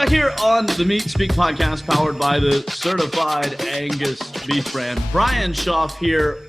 Back here on the Meat Speak podcast, powered by the certified Angus beef brand. Brian Schaaf here.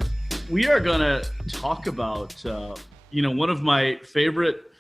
We are going to talk about, one of my favorite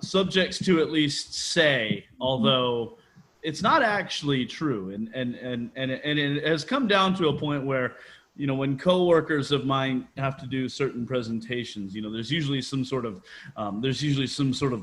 subjects to at least say, although it's not actually true. And it has come down to a point where, when coworkers of mine have to do certain presentations, there's usually some sort of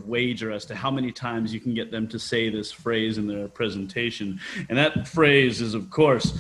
wager as to how many times you can get them to say this phrase in their presentation. And that phrase is, of course,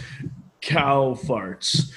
cow farts.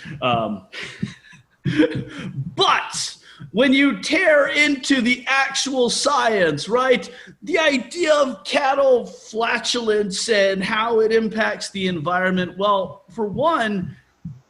But when you tear into the actual science, right, the idea of cattle flatulence and how it impacts the environment, well, for one,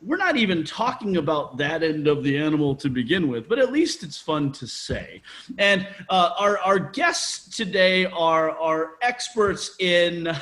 we're not even talking about that end of the animal to begin with, but at least it's fun to say. And our guests today are experts in,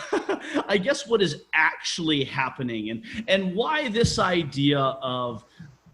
I guess, what is actually happening and why this idea of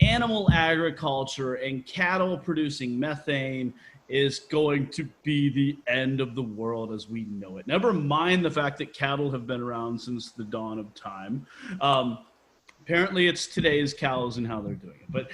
animal agriculture and cattle producing methane is going to be the end of the world as we know it. Never mind the fact that cattle have been around since the dawn of time. Apparently, it's today's cows and how they're doing it. But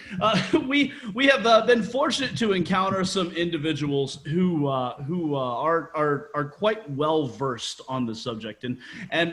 we have been fortunate to encounter some individuals who are quite well versed on the subject, and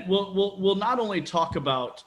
we'll not only talk about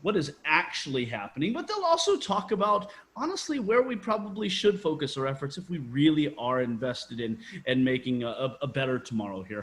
what is actually happening, but they'll also talk about honestly where we probably should focus our efforts if we really are invested in making a better tomorrow here.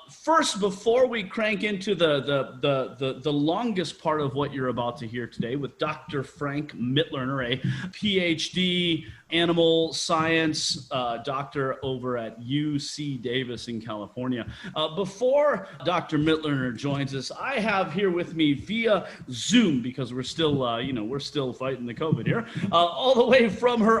First, before we crank into the longest part of what you're about to hear today with Dr. Frank Mitloehner, a PhD animal science doctor over at UC Davis in California. Before Dr. Mitloehner joins us, I have here with me via Zoom, because we're still fighting the COVID here, all the way from her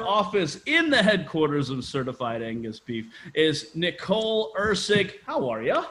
office in the headquarters of Certified Angus Beef, is Nicole Erceg. How are you?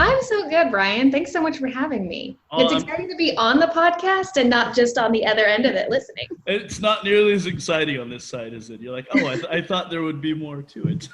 I'm so good, Brian. Thanks so much for having me. It's exciting to be on the podcast and not just on the other end of it listening. It's not nearly as exciting on this side, is it? You're like, I thought there would be more to it.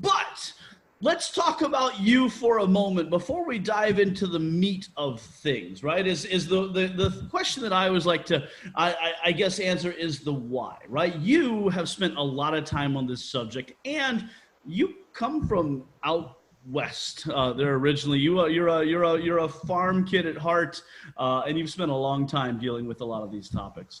But let's talk about you for a moment before we dive into the meat of things, right? Is the question that I always like to, I guess, answer is the why, right? You have spent a lot of time on this subject, and you come from out west. There originally, you're a farm kid at heart, and you've spent a long time dealing with a lot of these topics.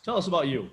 Tell us about you.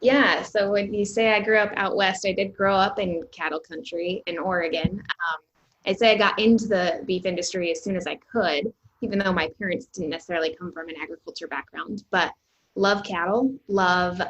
Yeah, so when you say I grew up out west, I did grow up in cattle country in Oregon. I'd say I got into the beef industry as soon as I could, even though my parents didn't necessarily come from an agriculture background. But love cattle, love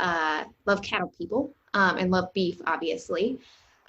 cattle people, and love beef, obviously.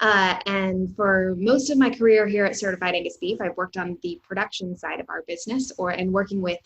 And for most of my career here at Certified Angus Beef, I've worked on the production side of our business and working with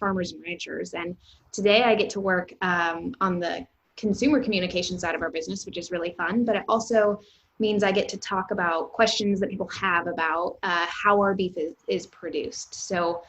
farmers and ranchers. And today I get to work on the consumer communication side of our business, which is really fun, but it also means I get to talk about questions that people have about how our beef is produced. So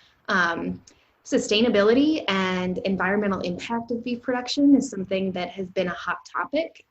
sustainability and environmental impact of beef production is something that has been a hot topic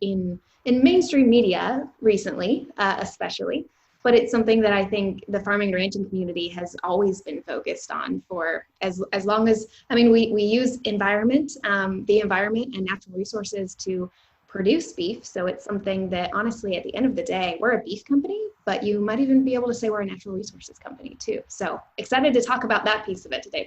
in mainstream media recently, especially. But it's something that I think the farming and ranching community has always been focused on for as long as, we use the environment and natural resources to produce beef. So it's something that honestly, at the end of the day, we're a beef company, but you might even be able to say we're a natural resources company too. So excited to talk about that piece of it today,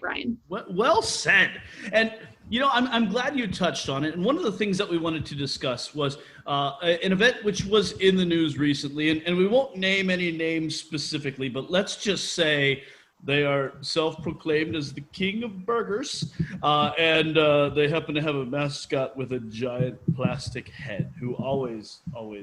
Brian. Well said. And I'm glad you touched on it. And one of the things that we wanted to discuss was an event which was in the news recently, and we won't name any names specifically, but let's just say they are self-proclaimed as the king of burgers, and they happen to have a mascot with a giant plastic head, who always,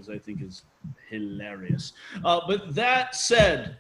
I think, is hilarious. But that said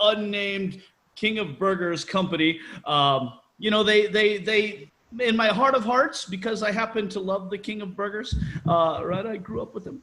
unnamed king of burgers company, they in my heart of hearts, because I happen to love the king of burgers, right? I grew up with him.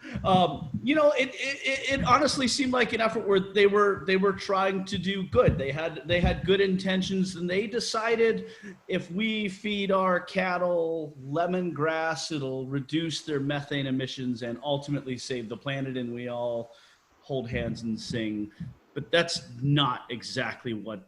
It honestly seemed like an effort where they were trying to do good. They had good intentions, and they decided if we feed our cattle lemongrass, it'll reduce their methane emissions and ultimately save the planet. And we all hold hands and sing, but that's not exactly what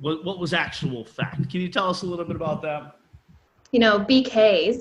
was actual fact. Can you tell us a little bit about that? BKs,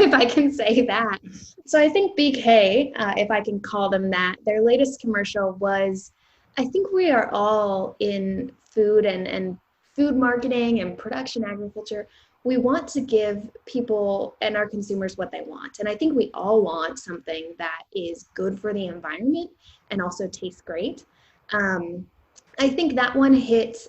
if I can say that. So I think BK, if I can call them that, their latest commercial was, I think we are all in food and food marketing and production agriculture. We want to give people and our consumers what they want. And I think we all want something that is good for the environment and also tastes great. I think that one hit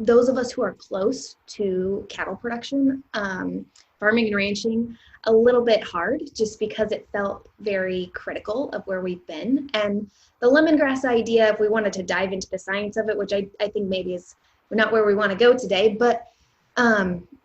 those of us who are close to cattle production, farming and ranching, a little bit hard, just because it felt very critical of where we've been. And the lemongrass idea, if we wanted to dive into the science of it, which I think maybe is not where we want to go today, but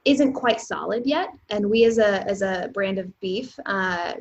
isn't quite solid yet. And we as a brand of beef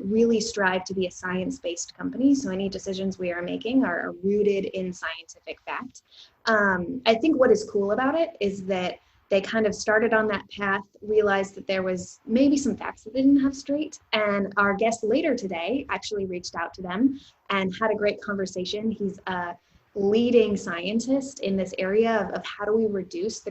really strive to be a science-based company. So any decisions we are making are rooted in scientific fact. I think what is cool about it is that they kind of started on that path, realized that there was maybe some facts that they didn't have straight. And our guest later today actually reached out to them and had a great conversation. He's a leading scientist in this area of how do we reduce the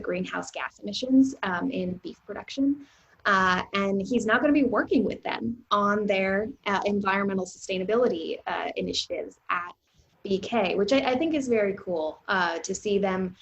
greenhouse gas emissions in beef production. And he's now going to be working with them on their environmental sustainability initiatives at BK, which I think is very cool to see them,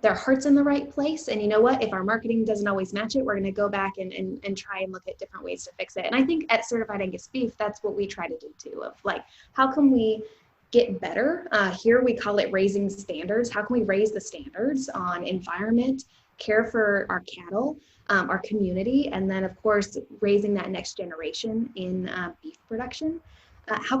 their heart's in the right place. And you know what, if our marketing doesn't always match it, we're going to go back and try and look at different ways to fix it. And I think at Certified Angus Beef, that's what we try to do too, of like, how can we get better? Here we call it raising standards. How can we raise the standards on environment, care for our cattle, our community, and then of course, raising that next generation in beef production? How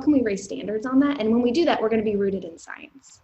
can we raise standards on that? And when we do that, we're going to be rooted in science.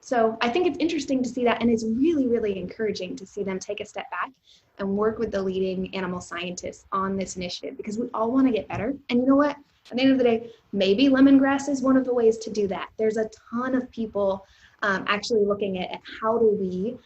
So I think it's interesting to see that, and it's really, really encouraging to see them take a step back and work with the leading animal scientists on this initiative, because we all want to get better. And you know what? At the end of the day, maybe lemongrass is one of the ways to do that. There's a ton of people actually looking at how do we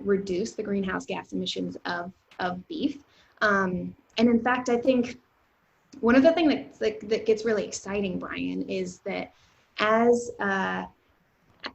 reduce the greenhouse gas emissions of beef. And in fact, I think one of the things that gets really exciting, Brian, is that as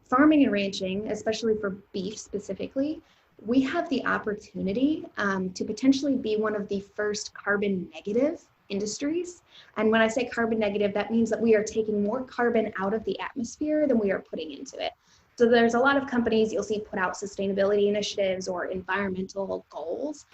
farming and ranching, especially for beef specifically, we have the opportunity to potentially be one of the first carbon negative industries. And when I say carbon negative, that means that we are taking more carbon out of the atmosphere than we are putting into it. So there's a lot of companies you'll see put out sustainability initiatives or environmental goals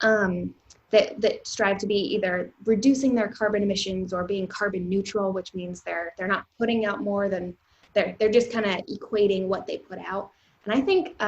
that strive to be either reducing their carbon emissions or being carbon neutral, which means they're not putting out more than they're just kind of equating what they put out. And I think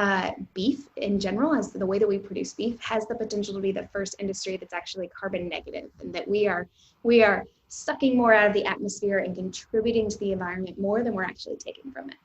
beef in general, as the way that we produce beef, has the potential to be the first industry that's actually carbon negative, and that we are sucking more out of the atmosphere and contributing to the environment more than we're actually taking from it.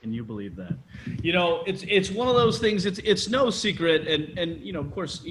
Can you believe that? It's one of those things. It's no secret, and of course,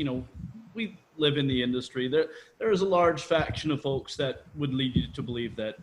we live in the industry. There is a large faction of folks that would lead you to believe that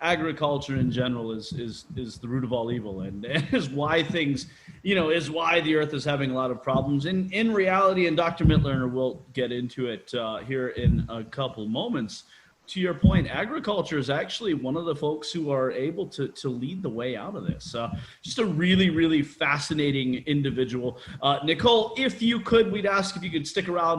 agriculture in general is the root of all evil, and is why things is why the earth is having a lot of problems. In reality, and Dr. Mitloehner will get into it here in a couple moments. To your point, agriculture is actually one of the folks who are able to lead the way out of this. Just a really, really fascinating individual. Nicole, if you could, we'd ask if you could stick around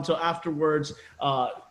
until afterwards.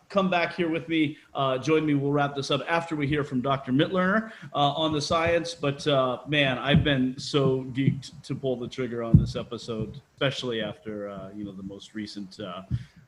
Come back here with me. Join me. We'll wrap this up after we hear from Dr. Mitloehner on the science. But man, I've been so geeked to pull the trigger on this episode, especially after the most recent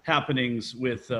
happenings with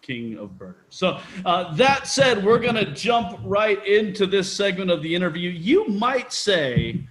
King of Burgers. So that said, we're going to jump right into this segment of the interview. You might say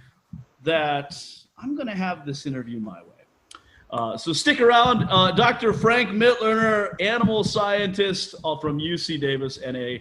that I'm going to have this interview my way. So stick around. Dr. Frank Mitloehner, animal scientist from UC Davis, and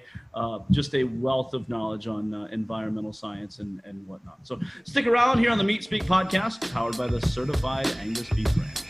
just a wealth of knowledge on environmental science and whatnot. So stick around here on the Meat Speak podcast, powered by the Certified Angus Beef brand.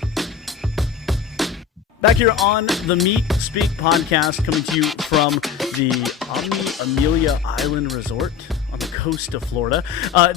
Back here on the Meat Speak podcast, coming to you from the Omni Amelia Island Resort on the coast of Florida.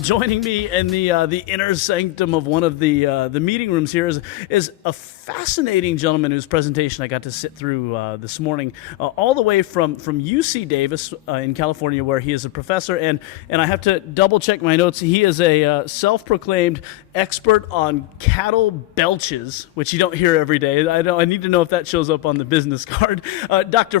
Joining me in the inner sanctum of one of the meeting rooms here is a fascinating gentleman whose presentation I got to sit through this morning, all the way from UC Davis in California, where he is a professor. And I have to double check my notes. He is a self-proclaimed expert on cattle belches, which you don't hear every day. I need to know if that shows up on the business card. Dr.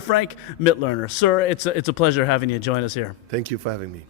Frank Mitloehner. Sir, it's a pleasure having you join us here. Thank you for having me.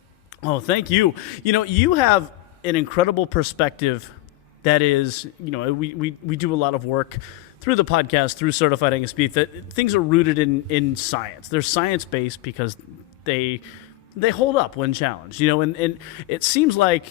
Oh, thank you. You know, you have an incredible perspective that is, we do a lot of work through the podcast, through Certified Angus Beef, that things are rooted in science. They're science-based because they hold up when challenged, and it seems like,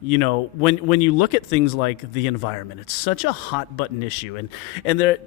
when you look at things like the environment, it's such a hot button issue, and there,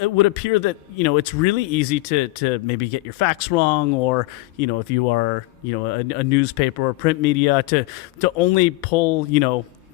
it would appear that, it's really easy to maybe get your facts wrong, or, if you are, a newspaper or print media, to only pull,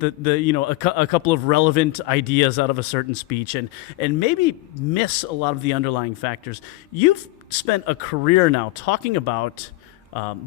a couple of relevant ideas out of a certain speech and maybe miss a lot of the underlying factors. You've spent a career now talking about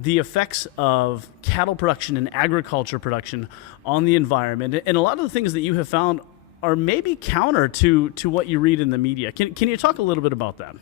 the effects of cattle production and agriculture production on the environment, and a lot of the things that you have found are maybe counter to what you read in the media. Can you talk a little bit about that?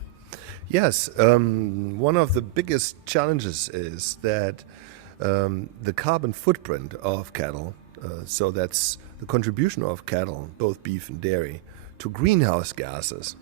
Yes, one of the biggest challenges is that the carbon footprint of cattle, so that's the contribution of cattle, both beef and dairy, to greenhouse gases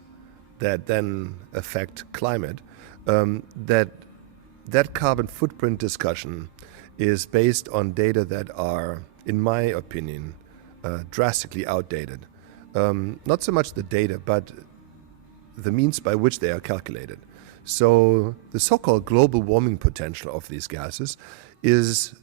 that then affect climate, that carbon footprint discussion is based on data that are, in my opinion, drastically outdated. Not so much the data, but the means by which they are calculated. So the so-called global warming potential of these gases is,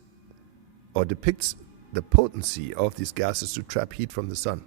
or depicts the potency of these gases to trap heat from the sun.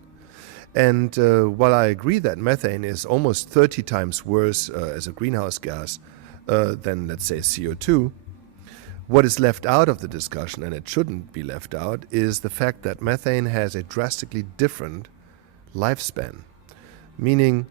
And while I agree that methane is almost 30 times worse as a greenhouse gas than, let's say, CO2, what is left out of the discussion, and it shouldn't be left out, is the fact that methane has a drastically different lifespan. Meaning,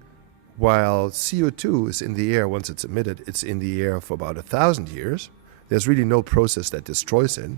while CO2 is in the air once it's emitted, it's in the air for about 1,000 years. There's really no process that destroys it.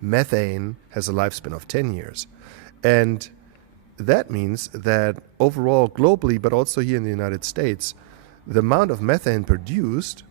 Methane has a lifespan of 10 years. And that means that overall, globally, but also here in the United States, the amount of methane produced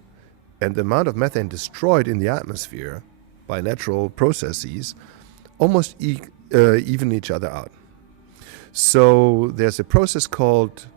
and the amount of methane destroyed in the atmosphere by natural processes almost even each other out. So there's a process called,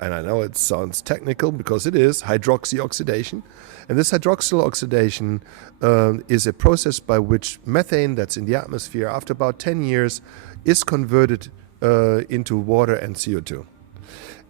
and I know it sounds technical because it is, hydroxy-oxidation. And this hydroxyl-oxidation is a process by which methane that's in the atmosphere after about 10 years is converted into water and CO2.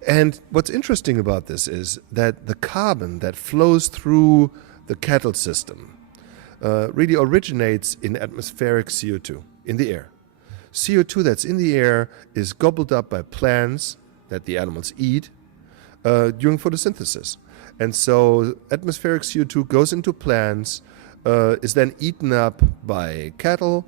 And what's interesting about this is that the carbon that flows through the cattle system really originates in atmospheric CO2, in the air. CO2 that's in the air is gobbled up by plants that the animals eat during photosynthesis. And so atmospheric CO2 goes into plants, is then eaten up by cattle.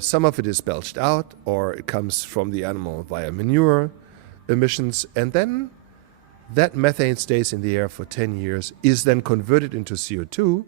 Some of it is belched out, or it comes from the animal via manure emissions, and then that methane stays in the air for 10 years, is then converted into CO2,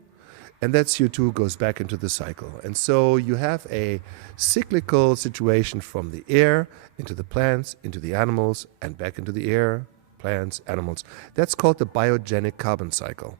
and that CO2 goes back into the cycle. And so you have a cyclical situation from the air into the plants, into the animals, and back into the air, plants, animals. That's called the biogenic carbon cycle.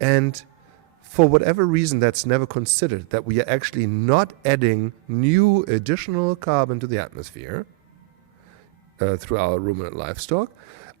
And for whatever reason, that's never considered, that we are actually not adding new additional carbon to the atmosphere through our ruminant livestock,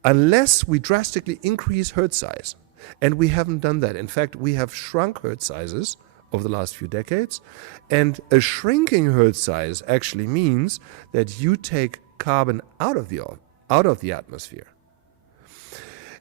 unless we drastically increase herd size. And we haven't done that. In fact, we have shrunk herd sizes over the last few decades. And a shrinking herd size actually means that you take carbon out of the atmosphere.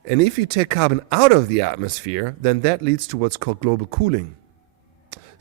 And if you take carbon out of the atmosphere, then that leads to what's called global cooling.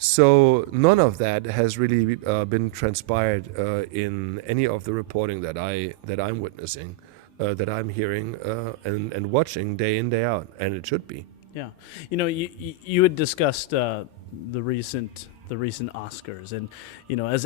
So none of that has really been transpired in any of the reporting that I'm witnessing, that I'm hearing and watching day in, day out, and it should be. Yeah, you had discussed the recent Oscars, and as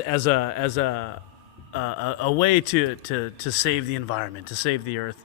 a way to save the environment, to save the earth.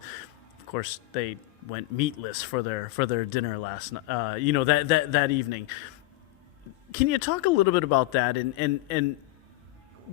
Of course, they went meatless for their dinner last night. That evening. Can you talk a little bit about that and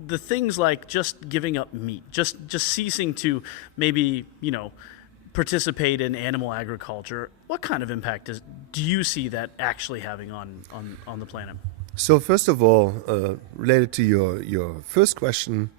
the things like just giving up meat, just ceasing to maybe, participate in animal agriculture? What kind of impact do you see that actually having on the planet? So first of all, related to your first question,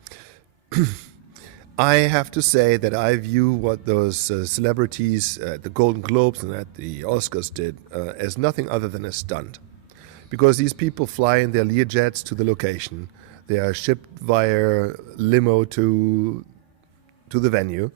I have to say that I view what those celebrities at the Golden Globes and at the Oscars did as nothing other than a stunt. Because these people fly in their Learjets to the location. They are shipped via limo to the venue.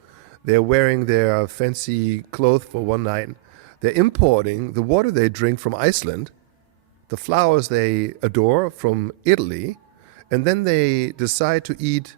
They're wearing their fancy clothes for one night. They're importing the water they drink from Iceland, the flowers they adore from Italy, and then they decide to eat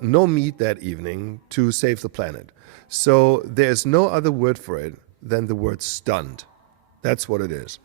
no meat that evening to save the planet. So there's no other word for it than the word stunned. That's what it is.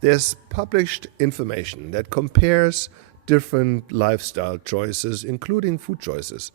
There's published information that compares different lifestyle choices, including food choices.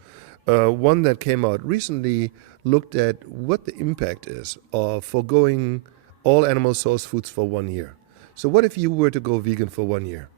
One that came out recently looked at what the impact is of foregoing all animal source foods for 1 year. So what if you were to go vegan for 1 year?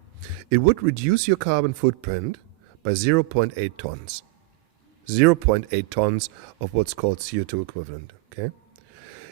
It would reduce your carbon footprint by 0.8 tons. 0.8 tons of what's called CO2 equivalent. Okay?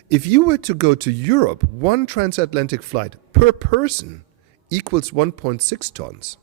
If you were to go to Europe, one transatlantic flight per person equals 1.6 tons.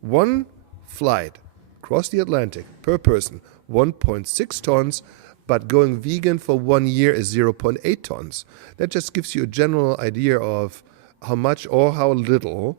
One flight across the Atlantic per person, 1.6 tons, but going vegan for 1 year is 0.8 tons. That just gives you a general idea of how much or how little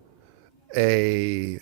a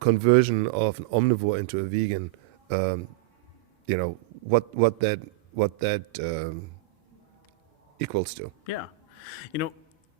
conversion of an omnivore into a vegan, what that equals to. Yeah.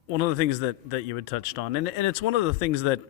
One of the things that you had touched on, and it's one of the things that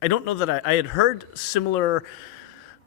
I don't know that I had heard similar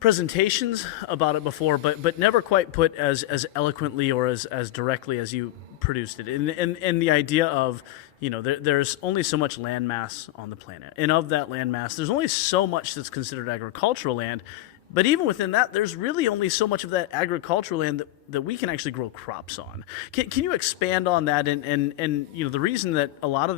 presentations about it before, but never quite put as eloquently or as directly as you produced it. And the idea of, there's only so much land mass on the planet. And of that land mass, there's only so much that's considered agricultural land. But even within that, there's really only so much of that agricultural land that we can actually grow crops on. Can you expand on that? And the reason that a lot of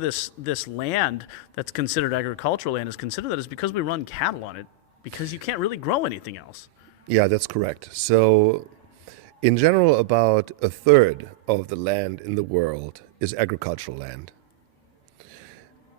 this land that's considered agricultural land is considered that is because we run cattle on it, because you can't really grow anything else. Yeah, that's correct. So in general, about a third of the land in the world is agricultural land.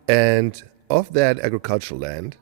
And of that agricultural land,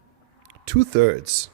2/3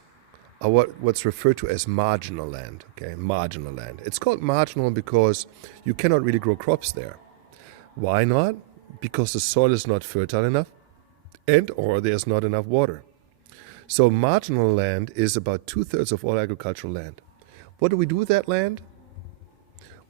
are what's referred to as marginal land. Okay, marginal land. It's called marginal because you cannot really grow crops there. Why not? Because the soil is not fertile enough and or there's not enough water. So marginal land is about 2/3 of all agricultural land. What do we do with that land?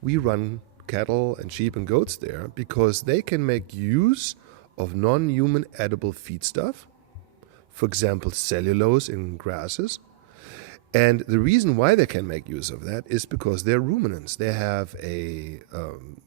We run cattle and sheep and goats there because they can make use of non-human edible feedstuff, for example, cellulose in grasses. And the reason why they can make use of that is because they're ruminants. They have a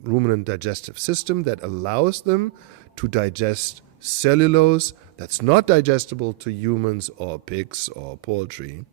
ruminant digestive system that allows them to digest cellulose that's not digestible to humans or pigs or poultry.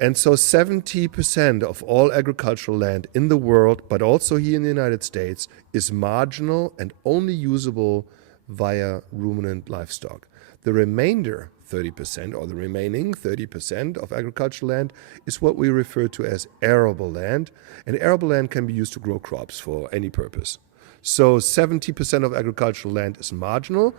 And so 70% of all agricultural land in the world, but also here in the United States, is marginal and only usable via ruminant livestock. The remainder 30% or the remaining 30% of agricultural land is what we refer to as arable land. And arable land can be used to grow crops for any purpose. So 70% of agricultural land is marginal,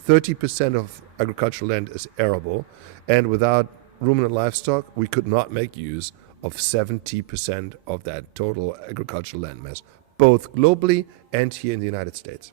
30% of agricultural land is arable. And without ruminant livestock, we could not make use of 70% of that total agricultural land mass, both globally and here in the United States.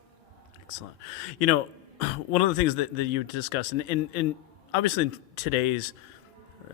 Excellent. One of the things that you discussed, and obviously in today's,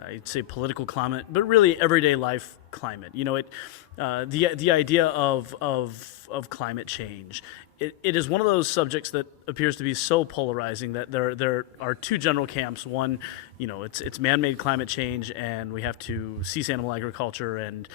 I'd say, political climate, but really everyday life climate, the idea of climate change, it is one of those subjects that appears to be so polarizing that there are two general camps. One, it's man-made climate change, and we have to cease animal agriculture and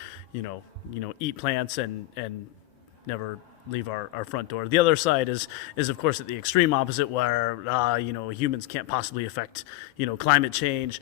eat plants and never leave our front door. The other side is of course at the extreme opposite, where humans can't possibly affect climate change.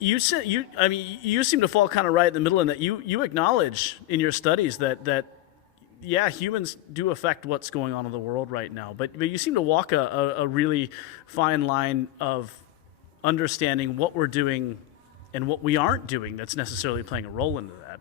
You seem to fall kind of right in the middle in that you acknowledge in your studies that yeah, humans do affect what's going on in the world right now, but you seem to walk a really fine line of understanding what we're doing and what we aren't doing that's necessarily playing a role into that.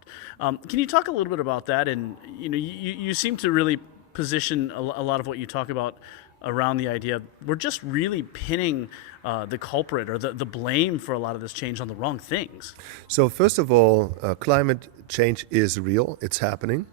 Can you talk a little bit about that? And you seem to really position a lot of what you talk about around the idea we're just really pinning the culprit or the blame for a lot of this change on the wrong things. So first of all, climate change is real. It's happening.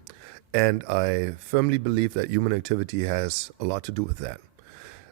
And I firmly believe that human activity has a lot to do with that.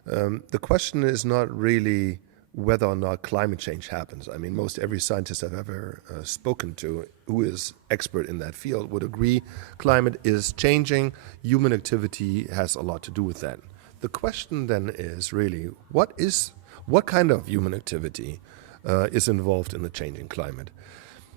The question is not really whether or not climate change happens. I mean, most every scientist I've ever spoken to who is expert in that field would agree climate is changing. Human activity has a lot to do with that. The question then is really, what kind of human activity is involved in the changing climate?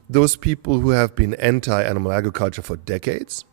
Those people who have been anti-animal agriculture for decades,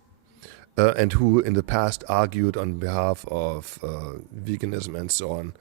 and who in the past argued on behalf of veganism and so on,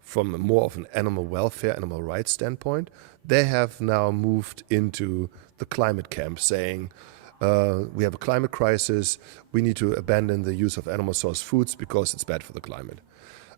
from more of an animal welfare, animal rights standpoint, they have now moved into the climate camp saying, we have a climate crisis, we need to abandon the use of animal source foods because it's bad for the climate.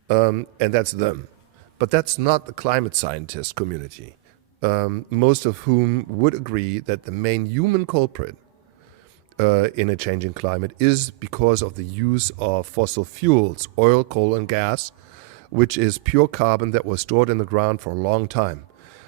And that's them. But that's not the climate scientist community, most of whom would agree that the main human culprit in a changing climate is because of the use of fossil fuels, oil, coal, and gas, which is pure carbon that was stored in the ground for a long time.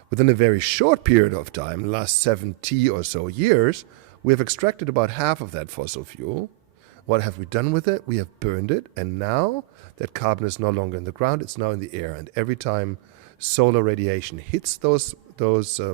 Within a very short period of time, the last 70 or so years, we have extracted about half of that fossil fuel. What have we done with it? We have burned it, and now that carbon is no longer in the ground, it's now in the air. And every time solar radiation hits those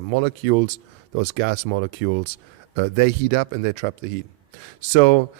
molecules, those gas molecules, they heat up and they trap the heat. So,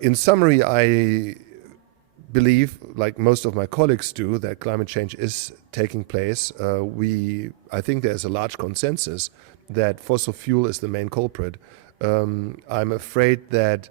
in summary, I believe, like most of my colleagues do, that climate change is taking place. I think there's a large consensus that fossil fuel is the main culprit. I'm afraid that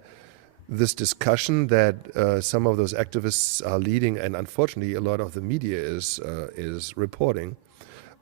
this discussion that some of those activists are leading, and unfortunately a lot of the media is reporting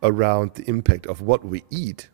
around the impact of what we eat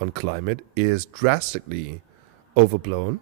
on climate, is drastically overblown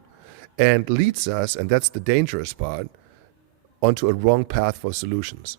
and leads us, and that's the dangerous part, onto a wrong path for solutions.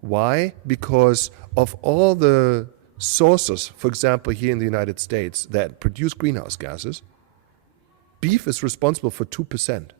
Why? Because of all the sources, for example, here in the United States, that produce greenhouse gases, beef is responsible for 2%,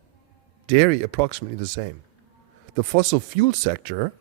dairy approximately the same. The fossil fuel sector,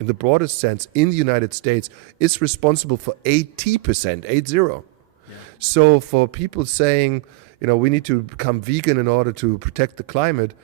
in the broadest sense, in the United States, is responsible for 80%, 80. Yeah. So for people saying, we need to become vegan in order to protect the climate,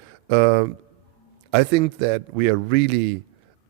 I think that we are really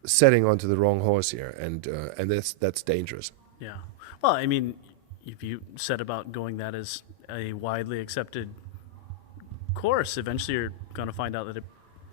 setting onto the wrong horse here, and that's dangerous. Yeah. Well, I mean, if you said about going that as a widely accepted course, eventually you're going to find out that it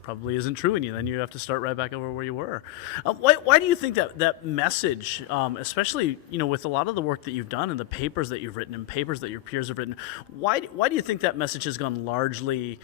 probably isn't true, and then you have to start right back over where you were. Why do you think that message, especially with a lot of the work that you've done and the papers that you've written and papers that your peers have written, why do you think that message has gone largely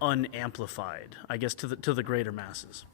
unamplified, I guess, to the greater masses?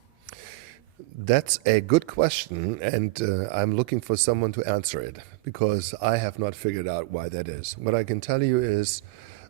That's a good question, and I'm looking for someone to answer it, because I have not figured out why that is. What I can tell you is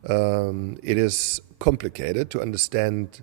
it is complicated to understand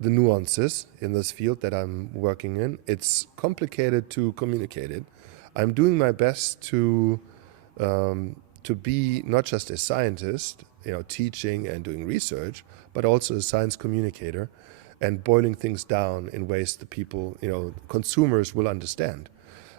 the nuances in this field that I'm working in. It's complicated to communicate it. I'm doing my best to be not just a scientist, teaching and doing research, but also a science communicator, and boiling things down in ways that people, consumers will understand.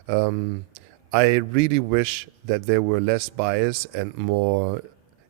I really wish that there were less bias and more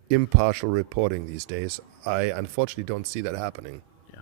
impartial reporting these days. I unfortunately don't see that happening. Yeah.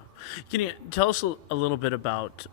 Can you tell us a little bit about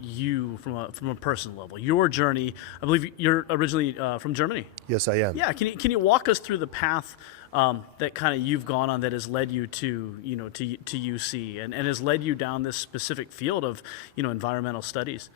you from a personal level, your journey? I believe you're originally from Germany. Yes, I am. Yeah. Can you walk us through the path that kind of you've gone on that has led you to UC and has led you down this specific field of environmental studies?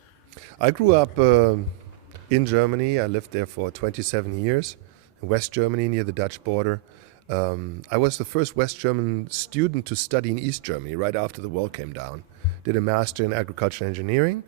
I grew up in Germany. I lived there for 27 years, in West Germany near the Dutch border. I was the first West German student to study in East Germany right after the wall came down. Did a master in agricultural engineering,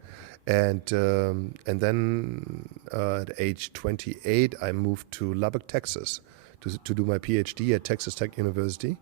and then at age 28 I moved to Lubbock, Texas, to do my PhD at Texas Tech University.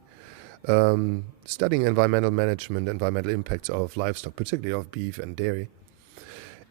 studying environmental management, environmental impacts of livestock, particularly of beef and dairy.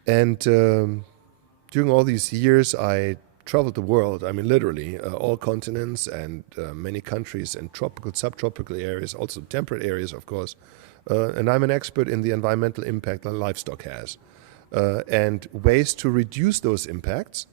And during all these years, I traveled the world. I mean, literally, all continents and many countries and tropical, subtropical areas, also temperate areas, of course. And I'm an expert in the environmental impact that livestock has and ways to reduce those impacts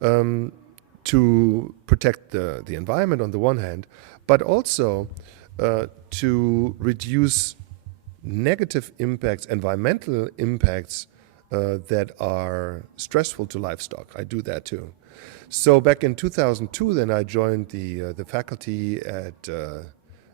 to protect the environment on the one hand, but also to reduce negative impacts, environmental impacts that are stressful to livestock. I do that too. So back in 2002, then I joined the faculty at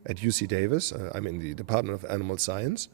UC Davis. I'm in the Department of Animal Science,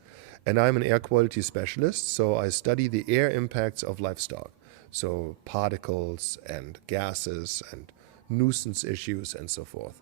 and I'm an air quality specialist. So I study the air impacts of livestock. So particles and gases and nuisance issues and so forth.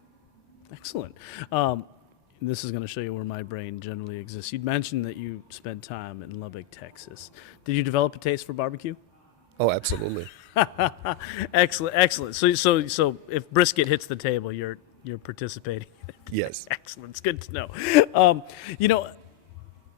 Excellent. This is going to show you where my brain generally exists. You'd mentioned that you spent time in Lubbock, Texas. Did you develop a taste for barbecue? Oh, absolutely. Excellent. So if brisket hits the table, you're participating. Yes. Excellent. It's good to know.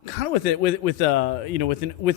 Kind of with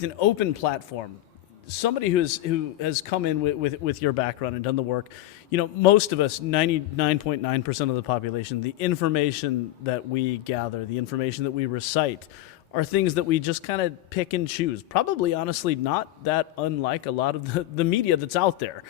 an open platform. Somebody who has come in with your background and done the work, most of us, 99.9% of the population, the information that we gather, the information that we recite, are things that we just kind of pick and choose. Probably, honestly, not that unlike a lot of the media that's out there,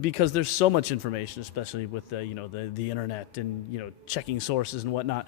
because there's so much information, especially with the internet and checking sources and whatnot.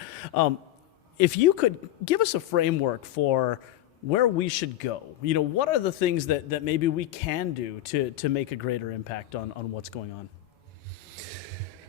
If you could give us a framework for where we should go, what are the things that maybe we can do to make a greater impact on what's going on?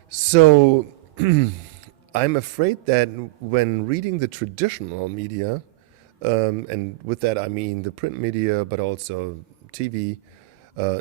So I'm afraid that when reading the traditional media, and with that I mean the print media, but also TV,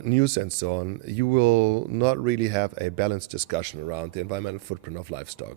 news and so on, you will not really have a balanced discussion around the environmental footprint of livestock.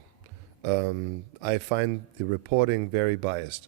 I find the reporting very biased.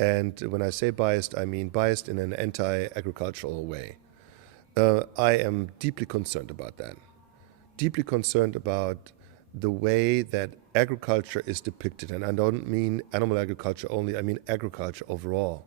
And when I say biased, I mean biased in an anti-agricultural way. I am deeply concerned about that. Deeply concerned about the way that agriculture is depicted. And I don't mean animal agriculture only, I mean agriculture overall.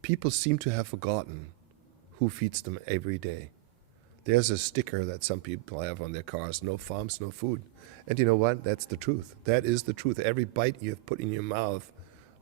People seem to have forgotten who feeds them every day. There's a sticker that some people have on their cars, no farms, no food. And you know what? That's the truth. That is the truth. Every bite you have put in your mouth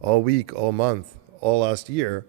all week, all month, all last year,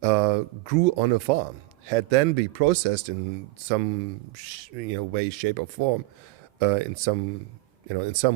grew on a farm, had then be processed in some way, shape, or form, in some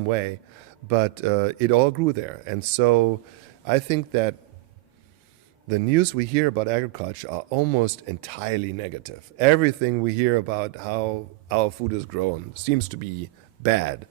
way, but it all grew there. And so I think that the news we hear about agriculture are almost entirely negative. Everything we hear about how our food is grown seems to be bad,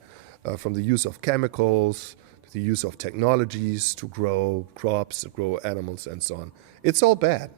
from the use of chemicals, the use of technologies to grow crops, to grow animals, and so on. It's all bad.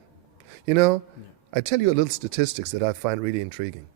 I tell you a little statistics that I find really intriguing.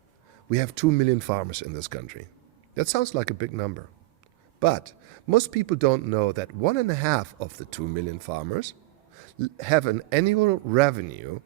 We have 2 million farmers in this country. That sounds like a big number. But most people don't know that 1.5 of the 2 million farmers have an annual revenue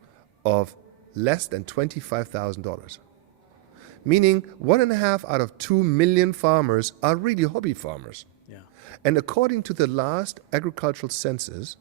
of less than $25,000. Meaning 1.5 out of 2 million farmers are really hobby farmers. And according to the last agricultural census,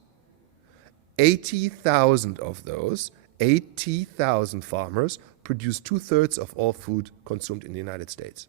80,000 of those, 80,000 farmers produce 2/3 of all food consumed in the United States.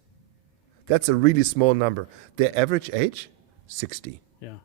That's a really small number. Their average age, 60. Yeah.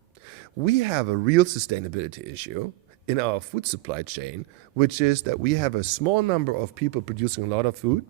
We have a real sustainability issue in our food supply chain, which is that we have a small number of people producing a lot of food.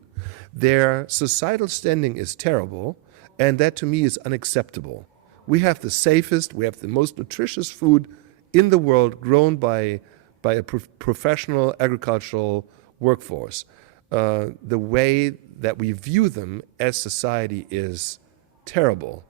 Their societal standing is terrible, and that to me is unacceptable. We have the safest, we have the most nutritious food in the world grown by a professional agricultural workforce. The way that we view them as society is terrible.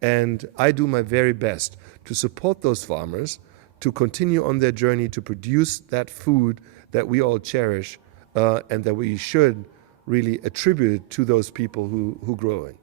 And I do my very best to support those farmers to continue on their journey to produce that food that we all cherish, and that we should really attribute to those people who grow it.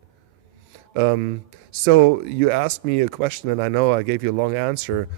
So you asked me a question, and I know I gave you a long answer.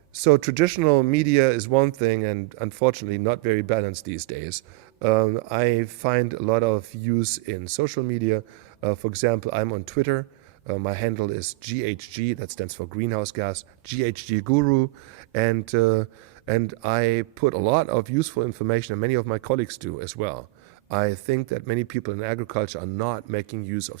So traditional media is one thing, and unfortunately not very balanced these days. I find a lot of use in social media. For example, I'm on Twitter. My handle is GHG, that stands for Greenhouse Gas, GHG Guru, and I put a lot of useful information, and many of my colleagues do as well. I think that many people in agriculture are not making use of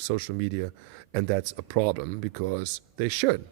social media, and that's a problem because they should.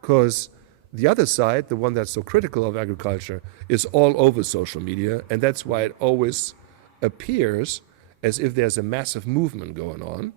Because the other side, the one that's so critical of agriculture, is all over social media, and that's why it always appears as if there's a massive movement going on,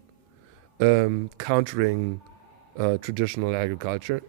countering traditional agriculture.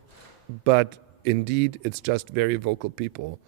But indeed, it's just very vocal people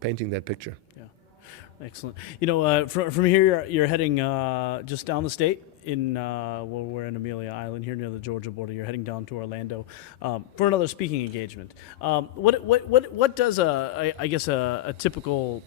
painting that picture. Yeah, excellent. From here, you're heading just down the state. We're in Amelia Island here near the Georgia border. You're heading down to Orlando for another speaking engagement. What does a typical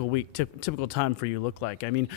week, typical time for you look like? I mean,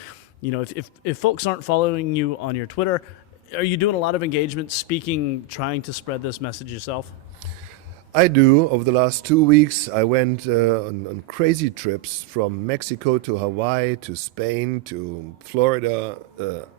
if folks aren't following you on your Twitter, are you doing a lot of engagement, speaking, trying to spread this message yourself? I do. Over the last 2 weeks, I went on crazy trips from Mexico to Hawaii to Spain to Florida.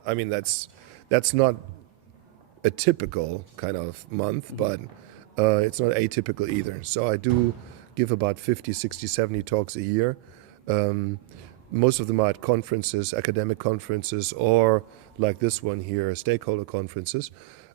I mean, that's not a typical kind of month, but it's not atypical either. So I do give about 50, 60, 70 talks a year. Most of them are at conferences, academic conferences, or like this one here, stakeholder conferences.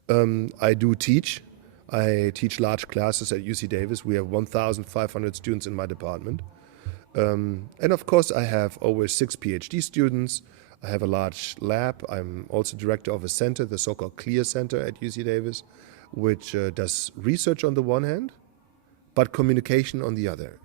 I do teach. I teach large classes at UC Davis. We have 1,500 students in my department. And of course, I have over 6 PhD students. I have a large lab. I'm also director of a center, the so-called CLEAR Center at UC Davis, which does research on the one hand, but communication on the other.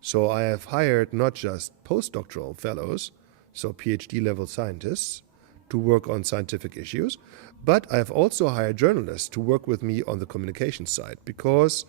So I have hired not just postdoctoral fellows, so PhD level scientists, to work on scientific issues, but I've also hired journalists to work with me on the communication side, because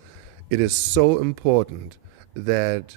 it is so important that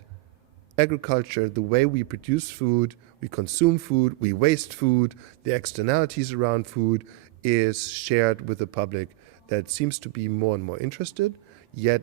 agriculture, the way we produce food, we consume food, we waste food, the externalities around food is shared with the public that seems to be more and more interested, yet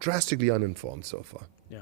drastically uninformed so far. Yeah.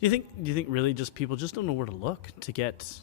Do you think really just people just don't know where to look to get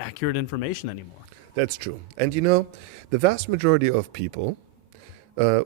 accurate information anymore? That's true. And the vast majority of people,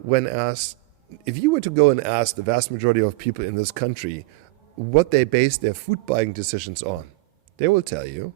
when asked, if you were to go and ask the vast majority of people in this country what they base their food buying decisions on, they will tell you,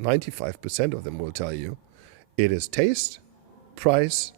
95% of them will tell you, it is taste, price,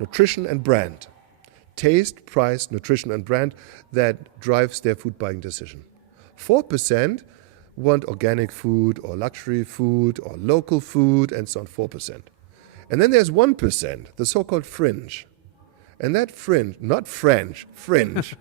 nutrition, and brand. Taste, price, nutrition, and brand that drives their food buying decision. 4% want organic food or luxury food or local food, and so on, 4%. And then there's 1%, the so-called fringe. And that fringe, not French, fringe.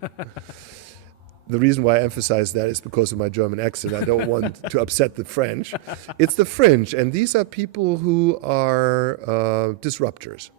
The reason why I emphasize that is because of my German accent. I don't want to upset the French. It's the fringe, and these are people who are disruptors.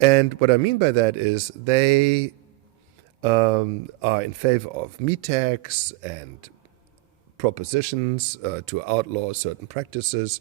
And what I mean by that is they are in favor of meat tax and propositions to outlaw certain practices.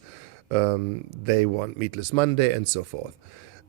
They want Meatless Monday and so forth.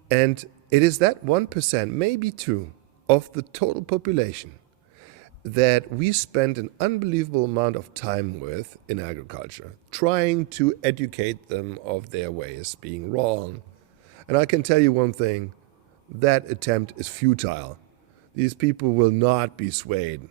And it is that 1%, maybe 2%, of the total population that we spend an unbelievable amount of time with in agriculture, trying to educate them of their ways being wrong. And I can tell you one thing, that attempt is futile. These people will not be swayed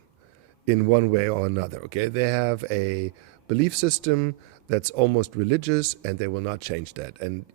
in one way or another, okay? They have a belief system that's almost religious, and they will not change that. And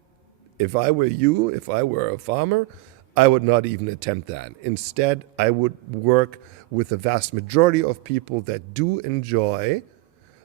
if I were you, if I were a farmer, I would not even attempt that. Instead, I would work with the vast majority of people that do enjoy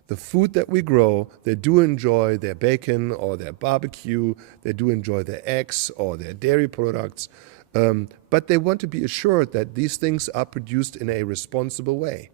the food that we grow. They do enjoy their bacon or their barbecue. They do enjoy their eggs or their dairy products. But they want to be assured that these things are produced in a responsible way.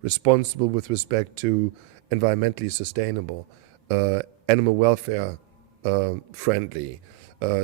Responsible with respect to environmentally sustainable, animal welfare friendly,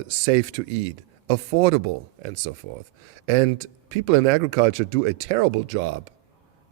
safe to eat, affordable, and so forth. And people in agriculture do a terrible job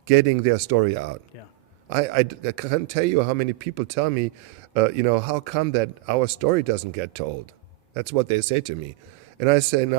getting their story out. Yeah. I can't tell you how many people tell me, how come that our story doesn't get told? That's what they say to me. And I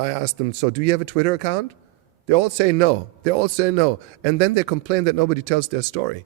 ask them, so do you have a Twitter account? They all say no. They all say no. And then they complain that nobody tells their story.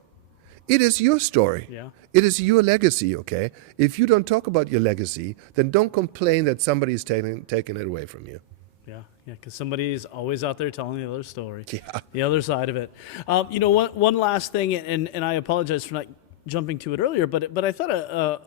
It is your story. Yeah. It is your legacy, okay? If you don't talk about your legacy, then don't complain that somebody is taking it away from you. Yeah, yeah, because somebody's always out there telling the other story, Yeah. the other side of it. One last thing, and I apologize for not jumping to it earlier, but I thought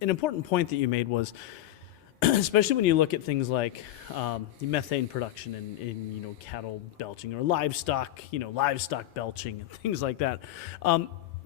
an important point that you made was, especially when you look at things like the methane production in cattle belching or livestock belching and things like that.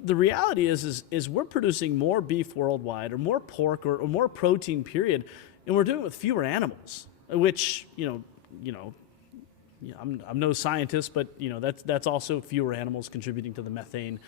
The reality is we're producing more beef worldwide, or more pork, or more protein, period, and we're doing it with fewer animals. Which I'm no scientist, but that's also fewer animals contributing to the methane.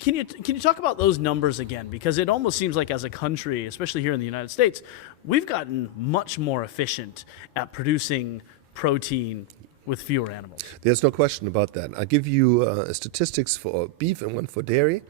Can you talk about those numbers again? Because it almost seems like as a country, especially here in the United States, we've gotten much more efficient at producing protein with fewer animals. There's no question about that. I'll give you statistics for beef and one for dairy,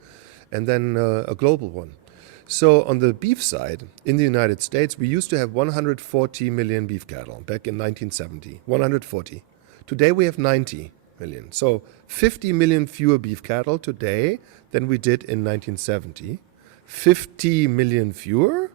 and then a global one. So on the beef side, in the United States, we used to have 140 million beef cattle back in 1970. 140. Today we have 90 million. So 50 million fewer beef cattle today than we did in 1970. 50 million fewer,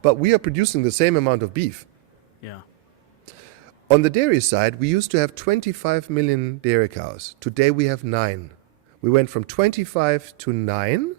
but we are producing the same amount of beef. Yeah. On the dairy side, we used to have 25 million dairy cows. Today we have 9. We went from 25 to 9.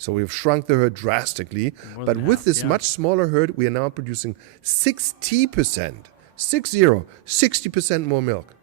So we've shrunk the herd drastically. But with this much smaller herd, we are now producing 60%, 60% more milk.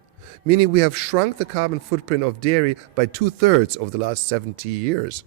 Meaning we have shrunk the carbon footprint of dairy by 2/3 over the last 70 years.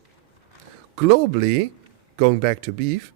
Globally, going back to beef,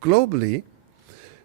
globally,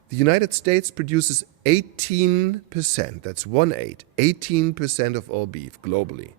the United States produces 18%, that's 18% of all beef globally,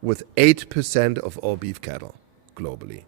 with 8% of all beef cattle globally.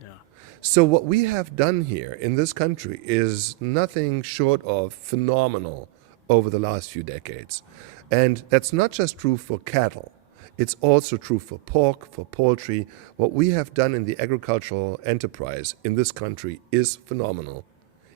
Yeah. So what we have done here in this country is nothing short of phenomenal over the last few decades. And that's not just true for cattle. It's also true for pork, for poultry. What we have done in the agricultural enterprise in this country is phenomenal.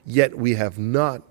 Yet we have not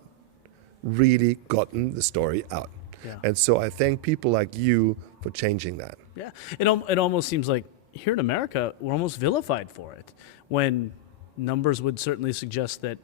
really gotten the story out. Yeah. And so I thank people like you for changing that. Yeah, it almost seems like here in America we're almost vilified for it, when numbers would certainly suggest that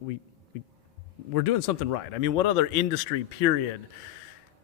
we're doing something right. I mean, what other industry, period,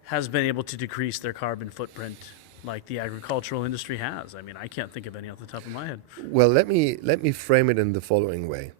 has been able to decrease their carbon footprint like the agricultural industry has? I mean, I can't think of any off the top of my head. Well, let me frame it in the following way.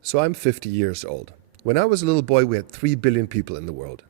So I'm 50 years old. When I was a little boy, we had 3 billion people in the world.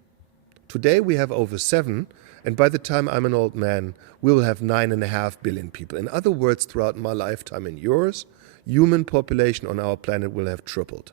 Today we have over 7, and by the time I'm an old man, we will have 9.5 billion people. In other words, throughout my lifetime and yours, human population on our planet will have tripled.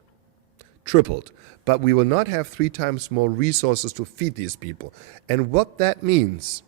Tripled. But we will not have 3 times more resources to feed these people. And what that means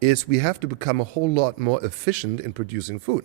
is we have to become a whole lot more efficient in producing food.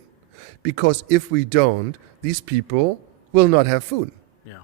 Because if we don't, these people will not have food. Yeah.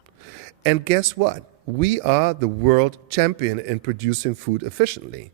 And guess what? We are the world champion in producing food efficiently.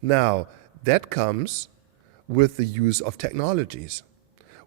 Now, that comes with the use of technologies,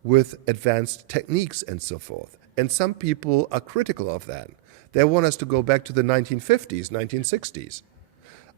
with advanced techniques and so forth. And some people are critical of that. They want us to go back to the 1950s, 1960s.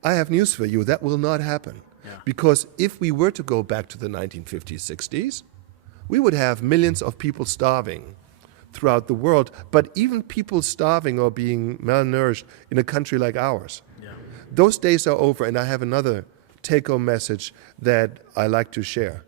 I have news for you, that will not happen. Yeah. Because if we were to go back to the 1950s, 60s, we would have millions of people starving throughout the world, but even people starving or being malnourished in a country like ours. Yeah. Those days are over, and I have another take-home message that I like to share.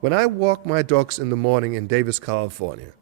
When I walk my dogs in the morning in Davis, California,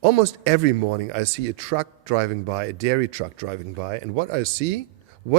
almost every morning I see a truck driving by, a dairy truck driving by, and what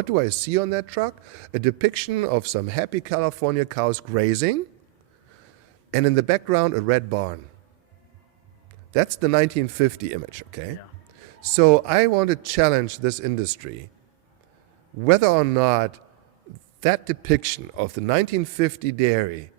do I see on that truck? A depiction of some happy California cows grazing, and in the background a red barn. That's the 1950 image, okay? Yeah. So I want to challenge this industry, whether or not that depiction of the 1950 dairy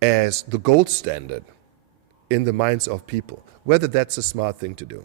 as the gold standard in the minds of people, whether that's a smart thing to do.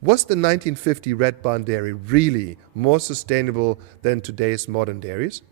Was the 1950 red barn dairy really more sustainable than today's modern dairies?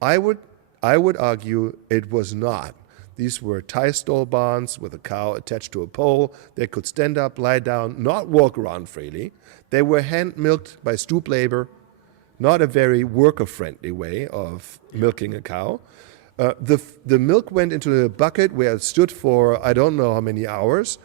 I would argue it was not. These were tie stall barns with a cow attached to a pole. They could stand up, lie down, not walk around freely. They were hand milked by stoop labor, not a very worker-friendly way of milking a cow. The milk went into a bucket where it stood for I don't know how many hours.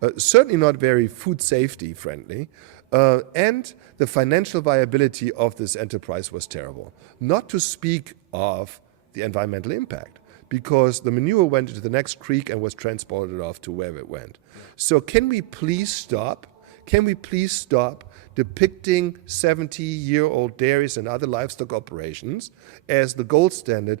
Certainly not very food safety friendly. And the financial viability of this enterprise was terrible. Not to speak of the environmental impact, because the manure went into the next creek and was transported off to wherever it went. So can we please stop? Can we please stop depicting 70-year-old dairies and other livestock operations as the gold standard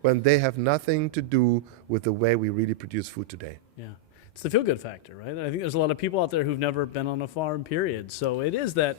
when they have nothing to do with the way we really produce food today? Yeah. It's the feel-good factor, right? I think there's a lot of people out there who've never been on a farm, period. So it is that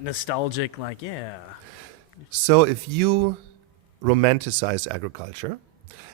nostalgic, like, yeah. So if you romanticize agriculture,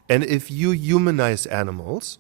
and if you humanize animals,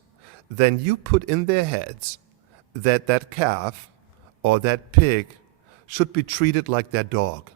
then you put in their heads that that calf or that pig should be treated like their dog.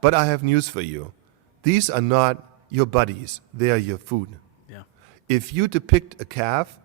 But I have news for you. These are not your buddies. They are your food. Yeah. If you depict a calf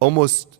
almost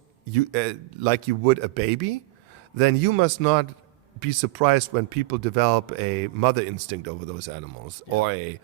like you would a baby, then you must not be surprised when people develop a mother instinct over those animals, or a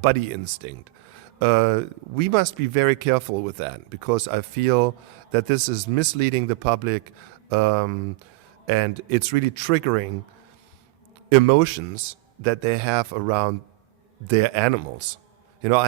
buddy instinct. We must be very careful with that, because I feel that this is misleading the public, and it's really triggering emotions that they have around their animals. You know,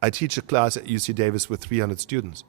I teach a class at UC Davis with 300 students.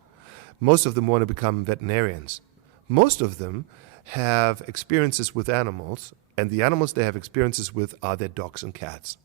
Most of them want to become veterinarians. Most of them have experiences with animals, and the animals they have experiences with are their dogs and cats.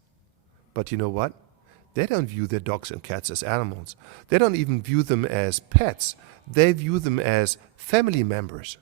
But you know what? They don't view their dogs and cats as animals. They don't even view them as pets. They view them as family members.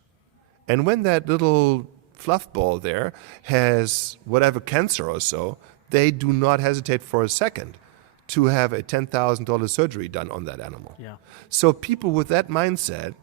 And when that little fluff ball there has whatever cancer or so, they do not hesitate for a second to have a $10,000 surgery done on that animal. Yeah. So people with that mindset,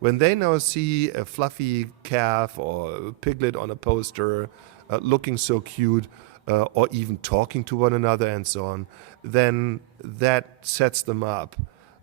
when they now see a fluffy calf or a piglet on a poster looking so cute, or even talking to one another and so on, then that sets them up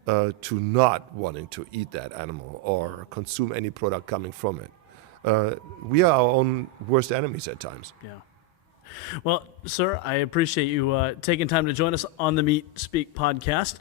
to not wanting to eat that animal or consume any product coming from it. We are our own worst enemies at times. Yeah. Well, sir, I appreciate you taking time to join us on the Meat Speak podcast.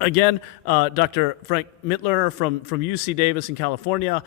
Again, Dr. Frank Mitloehner from UC Davis in California.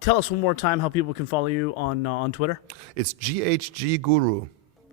Tell us one more time how people can follow you on Twitter. It's GHG Guru.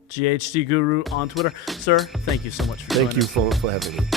GHG Guru on Twitter. Sir, thank you so much for joining us. Thank you for having me.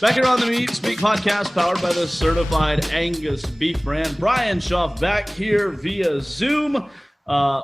Back here on the Meat Speak podcast, powered by the certified Angus beef brand. Brian Schaaf back here via Zoom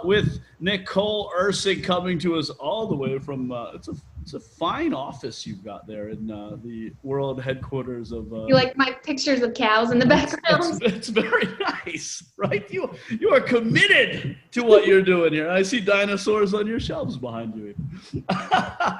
with Nicole Ursig coming to us all the way from, it's a fine office you've got there in the world headquarters of... You like my pictures of cows in the background? It's very nice, right? You are committed to what you're doing here. I see dinosaurs on your shelves behind you.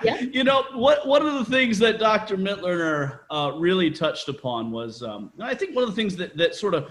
Yeah. You know, one of the things that Dr. Mitloehner really touched upon was, I think one of the things that sort of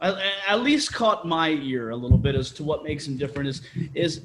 at least caught my ear a little bit as to what makes him different is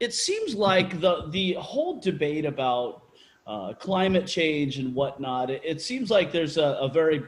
it seems like the whole debate about climate change and whatnot, it seems like there's a very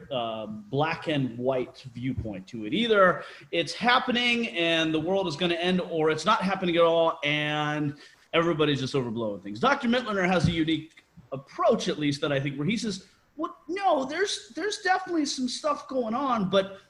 black and white viewpoint to it. Either it's happening and the world is going to end, or it's not happening at all and everybody's just overblowing things. Dr. Mitloehner has a unique approach, at least, that I think, where he says, well, no, there's definitely some stuff going on, but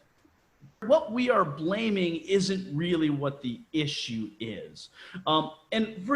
what we are blaming isn't really what the issue is. And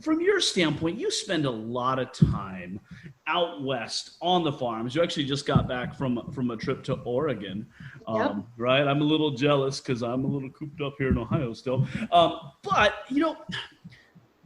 from your standpoint, you spend a lot of time out west on the farms. You actually just got back from a trip to Oregon, Yep. right? I'm a little jealous because I'm a little cooped up here in Ohio still. But, you know,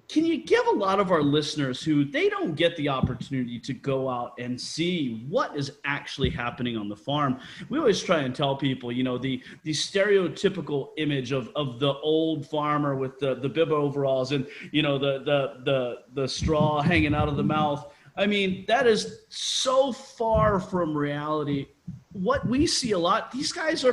can you give a lot of our listeners who they don't get the opportunity to go out and see what is actually happening on the farm? We always try and tell people, you know, the stereotypical image of the old farmer with the bib overalls and, you know, the straw hanging out of the mouth. I mean, that is so far from reality. What we see a lot, these guys are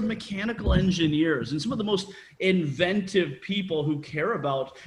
mechanical engineers and some of the most inventive people who care about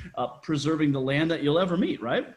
preserving the land that you'll ever meet, right?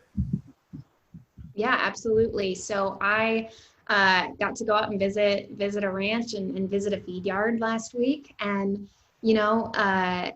Yeah, absolutely. So I got to go out and visit a ranch and visit a feed yard last week. And, you know, I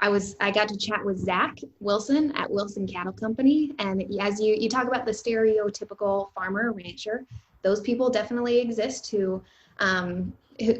got to chat with Zach Wilson at Wilson Cattle Company. And as you talk about the stereotypical farmer rancher, those people definitely exist who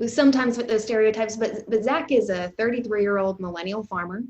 sometimes fit those stereotypes, but Zach is a 33-year-old millennial farmer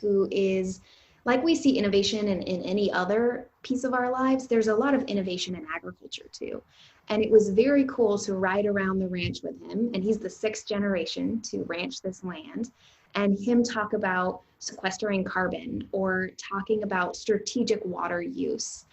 who is, like we see innovation in any other piece of our lives, there's a lot of innovation in agriculture too. And it was very cool to ride around the ranch with him. And he's the 6th generation to ranch this land. And him talk about sequestering carbon or talking about strategic water use.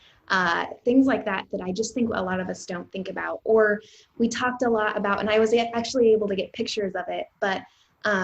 Things like that I just think a lot of us don't think about. Or we talked a lot about, and I was actually able to get pictures of it, but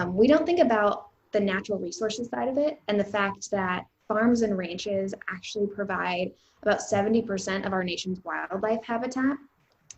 we don't think about the natural resources side of it and the fact that farms and ranches actually provide about 70% of our nation's wildlife habitat.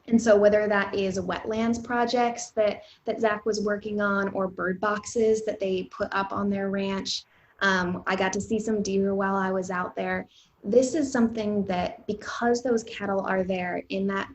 And so whether that is wetlands projects that Zach was working on or bird boxes that they put up on their ranch, I got to see some deer while I was out there. This is something that, because those cattle are there in that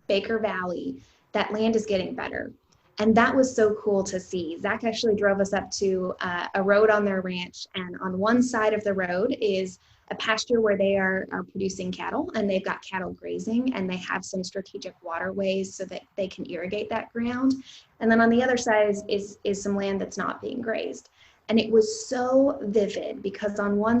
Baker Valley, that land is getting better. And that was so cool to see. Zach actually drove us up to a road on their ranch, and on one side of the road is a pasture where they are producing cattle, and they've got cattle grazing, and they have some strategic waterways so that they can irrigate that ground. And then on the other side is some land that's not being grazed. And it was so vivid because on one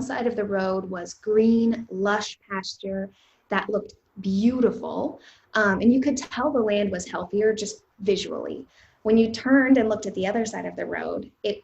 side of the road was green, lush pasture that looked beautiful. And you could tell the land was healthier just visually. When you turned and looked at the other side of the road, it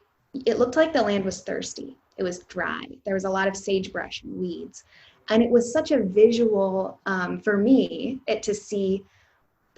looked like the land was thirsty. It was dry. There was a lot of sagebrush and weeds. And it was such a visual for me to see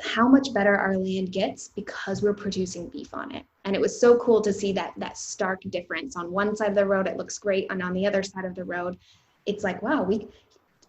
how much better our land gets because we're producing beef on it. And it was so cool to see that stark difference. On one side of the road, it looks great. And on the other side of the road, it's like, wow,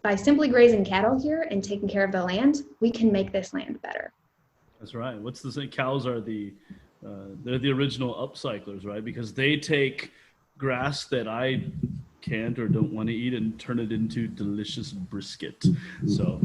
by simply grazing cattle here and taking care of the land, we can make this land better. That's right. What's the saying? Cows are they're the original upcyclers, right? Because they take grass that I can't or don't want to eat and turn it into delicious brisket. So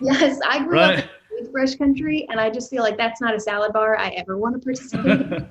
yes, I grew right. up in fresh country, and I just feel like that's not a salad bar I ever want to participate in.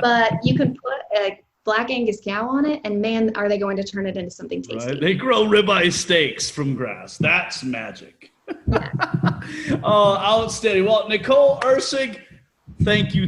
But you can put a Black Angus cow on it, and man, are they going to turn it into something tasty. Right. They grow ribeye steaks from grass. That's magic. Yeah. Oh, outstanding. Well, Nicole Ursig, thank you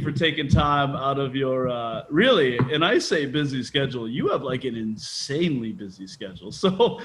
for taking time out of your really, and I say busy schedule, you have like an insanely busy schedule, so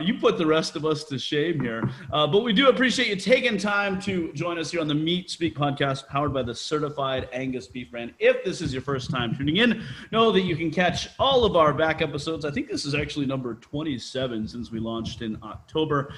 you put the rest of us to shame here, but we do appreciate you taking time to join us here on the Meat Speak podcast, powered by the Certified Angus Beef brand. If this is your first time tuning in, know that you can catch all of our back episodes. I think this is actually number 27 since we launched in October,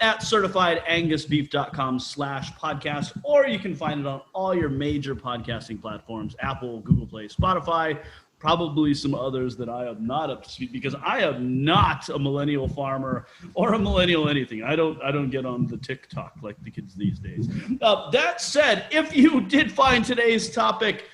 at certifiedangusbeef.com/podcast, or you can find it on all your major podcasting platforms, Apple, Google Play, Spotify, probably some others that I am not up to speed, because I am not a millennial farmer or a millennial anything. I don't get on the TikTok like the kids these days. That said, if you did find today's topic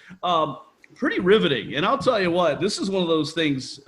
pretty riveting, and I'll tell you what, this is one of those things,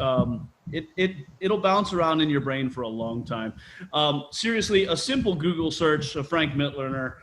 it'll bounce around in your brain for a long time. Seriously, a simple Google search of Frank Mitloehner,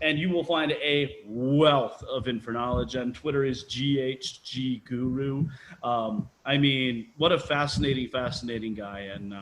and you will find a wealth of knowledge. And Twitter is GHG Guru. I mean, what a fascinating guy. And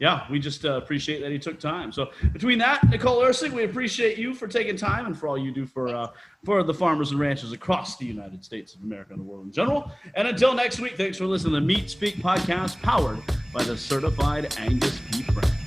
yeah, we just appreciate that he took time. So between that, Nicole Ursig, we appreciate you for taking time and for all you do for the farmers and ranchers across the United States of America and the world in general. And until next week, thanks for listening to the Meat Speak podcast, powered by the Certified Angus Beef brand.